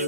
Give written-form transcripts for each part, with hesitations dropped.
Hey,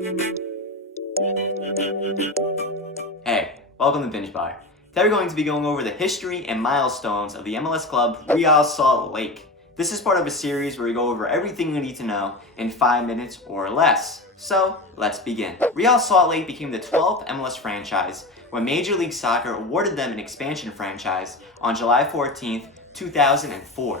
welcome to BingeBar. Today we're going to be going over the history and milestones of the MLS club Real Salt Lake. This is part of a series where we go over everything you need to know in 5 minutes or less. So, let's begin. Real Salt Lake became the 12th MLS franchise when Major League Soccer awarded them an expansion franchise on July 14th, 2004.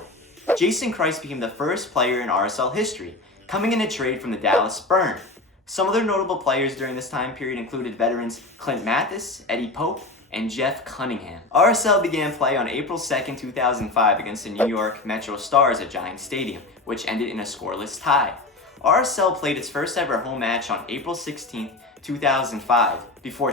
Jason Kreis became the first player in RSL history, coming in a trade from the Dallas Burn. Some other notable players during this time period included veterans Clint Mathis, Eddie Pope, and Jeff Cunningham. RSL began play on April 2nd, 2005 against the New York Metro Stars at Giant Stadium, which ended in a scoreless tie. RSL played its first ever home match on April 16th, 2005 before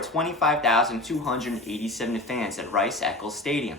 25,287 fans at Rice-Eccles Stadium.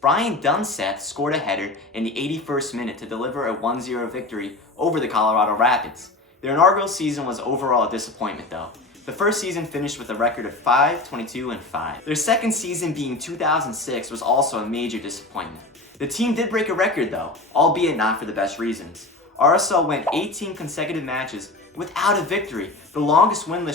Brian Dunseth scored a header in the 81st minute to deliver a 1-0 victory over the Colorado Rapids. Their inaugural season was overall a disappointment though. The first season finished with a record of 5-22-5. Their second season, being 2006, was also a major disappointment. The team did break a record though, albeit not for the best reasons. RSL went 18 consecutive matches without a victory, the longest winless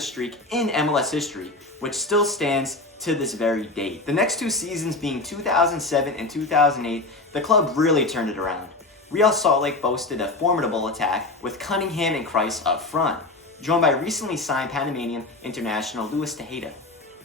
streak in MLS history, which still stands to this very date. The next two seasons, being 2007 and 2008, the club really turned it around. Real Salt Lake boasted a formidable attack with Cunningham and Kreis up front, joined by recently signed Panamanian international Luis Tejeda.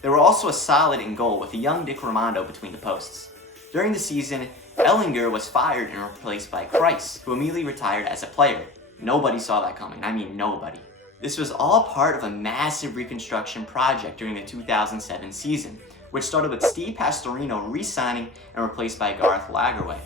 They were also a solid in goal with a young Nick Romando between the posts. During the season, Ellinger was fired and replaced by Kreis, who immediately retired as a player. Nobody saw that coming, I mean nobody. This was all part of a massive reconstruction project during the 2007 season, which started with Steve Pastorino re-signing and replaced by Garth Lagerwey.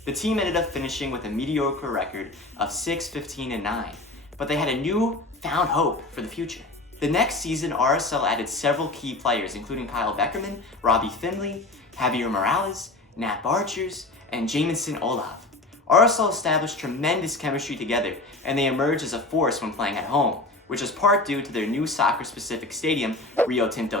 The team ended up finishing with a mediocre record of 6-15-9, but they had a new-found hope for the future. The next season, RSL added several key players, including Kyle Beckerman, Robbie Findlay, Javier Morales, Nat Barchers, and Jamison Olaf. RSL established tremendous chemistry together, and they emerged as a force when playing at home, which is part due to their new soccer-specific stadium, Rio Tinto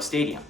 Stadium.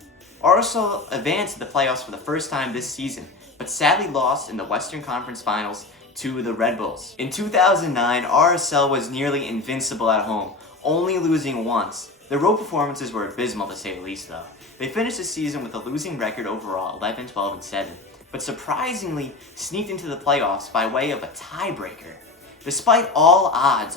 RSL advanced to the playoffs for the first time this season, but sadly lost in the Western Conference Finals to the Red Bulls. In 2009, RSL was nearly invincible at home, only losing once. Their road performances were abysmal to say the least though. They finished the season with a losing record overall, 11-12-7, but surprisingly sneaked into the playoffs by way of a tiebreaker. Despite all odds,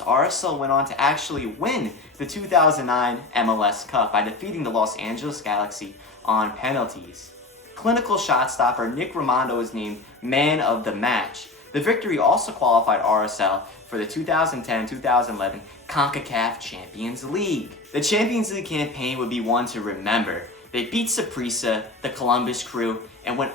RSL went on to actually win the 2009 MLS Cup by defeating the Los Angeles Galaxy on penalties. Clinical shot stopper Nick Romando was named Man of the Match. The victory also qualified RSL for the 2010-2011 CONCACAF Champions League. The Champions League campaign would be one to remember. They beat Saprissa, the Columbus Crew, and went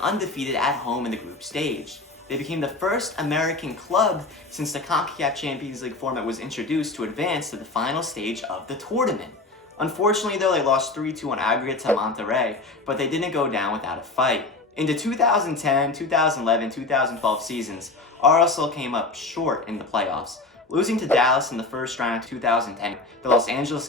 undefeated at home in the group stage. They became the first American club since the CONCACAF Champions League format was introduced to advance to the final stage of the tournament. Unfortunately though, they lost 3-2 on aggregate to Monterrey, but they didn't go down without a fight. In the 2010, 2011, 2012 seasons, RSL came up short in the playoffs, losing to Dallas in the first round of 2010, the Los Angeles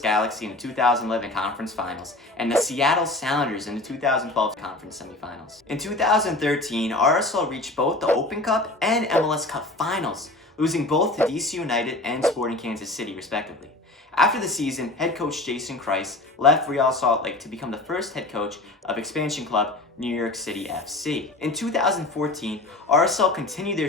Galaxy in the 2011 Conference Finals, and the Seattle Sounders in the 2012 Conference Semifinals. In 2013, RSL reached both the Open Cup and MLS Cup Finals, losing both to DC United and Sporting Kansas City respectively. After the season, head coach Jason Kreis left Real Salt Lake to become the first head coach of expansion club New York City FC. In 2014, RSL continued their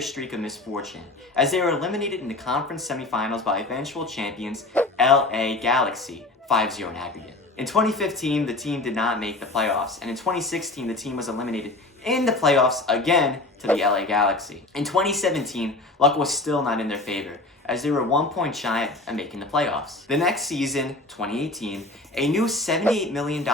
streak of misfortune as they were eliminated in the conference semifinals by eventual champions LA Galaxy, 5-0 in aggregate. In 2015, the team did not make the playoffs, and in 2016, the team was eliminated in the playoffs again to the LA Galaxy. In 2017, luck was still not in their favor, as they were 1 point shy of making the playoffs. The next season, 2018, a new $78 million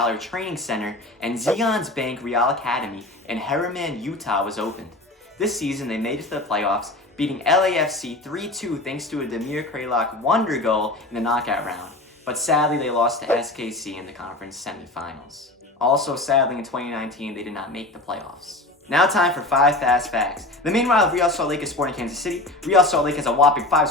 training center and Zions Bank Real Academy in Herriman, Utah was opened. This season, they made it to the playoffs, beating LAFC 3-2 thanks to a Damir Kralak wonder goal in the knockout round. But sadly, they lost to SKC in the conference semifinals. Also, sadly, in 2019, they did not make the playoffs. Now time for 5 fast facts. The main rival of Real Salt Lake is Sporting Kansas City. Real Salt Lake has a whopping 5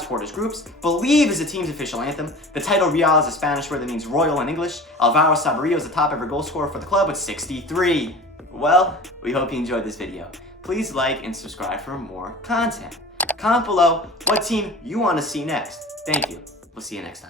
supporters groups. Believe is the team's official anthem. The title Real is a Spanish word that means royal in English. Alvaro Saborio is the top ever goal scorer for the club with 63. Well, we hope you enjoyed this video. Please like and subscribe for more content. Comment below what team you want to see next. Thank you. We'll see you next time.